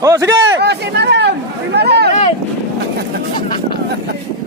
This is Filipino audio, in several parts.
Oh, sige! Oh, si Maron! Si Maron!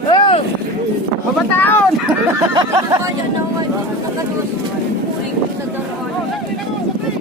Oh! Mabataon!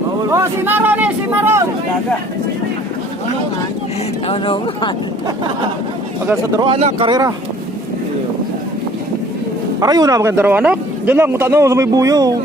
Oh, si Maron eh! Si Maron! Ano? Agad sa daro anak, karera. Para yun na maganda raw anak. Diyan lang, tanaw sa may buyo.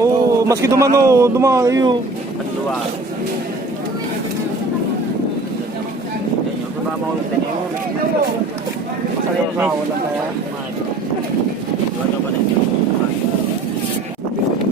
Oh, maski dumano, dumayo.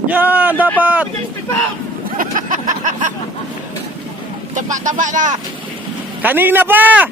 Yan, dapat. Tapa na! Kanina pa.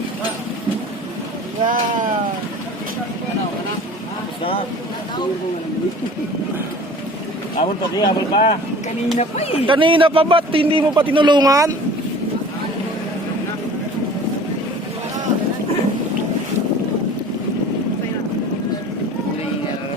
Abol pa, di, abol pa. Kanina pa eh! Kanina pa ba't hindi mo pa tinulungan?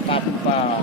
Patong pa.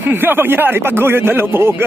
Nga mangyari pag guyod na lubog.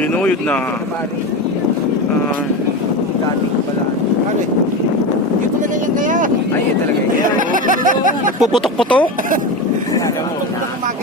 Ginuyod na. Dati ko pala. Dito na ganyan kaya? Ay, yun talaga yan. Puputok-putok.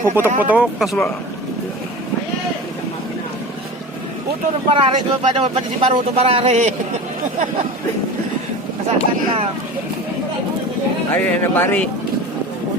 Puputok-putok. Tapos ba? Puto ng parare. Diba pa naman pati si Baruto parare? Kasakan na. Ay, ano pari?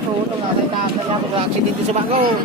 Puto nga sa itaas na lang. Aksidente sa bako.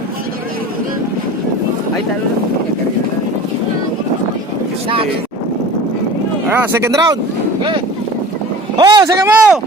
Ay, talo na. Second round. Okay. Oh, sige mo.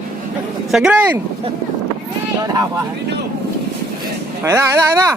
Sa green. Ayun na.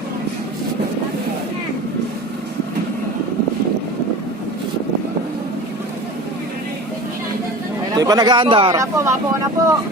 Di pa nag-aandar. Mapo na po.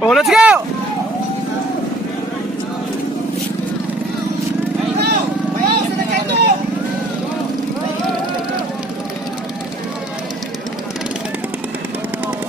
Oh, let's go!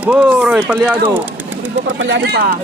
Boroy, palyado. Hindi pa palyado pa.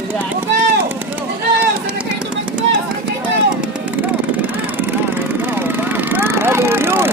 Yun!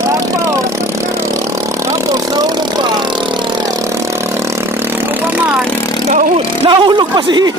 Tapos, naulog pa. Ano pa man? Nahulog pa si...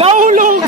Nahulog!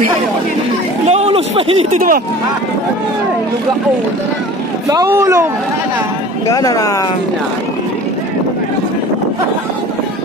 Nahulog pa dito, diba? Lug ako. Nahulog! Gana na.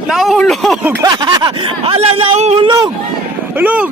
Nahulog! Ala, nahulog! Hulog!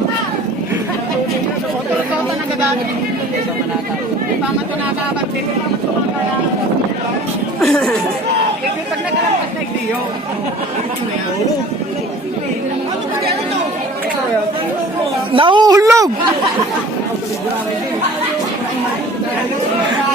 Nahulog!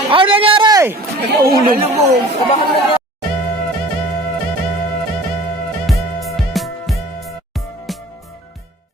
Ano nangyari? Nahulog.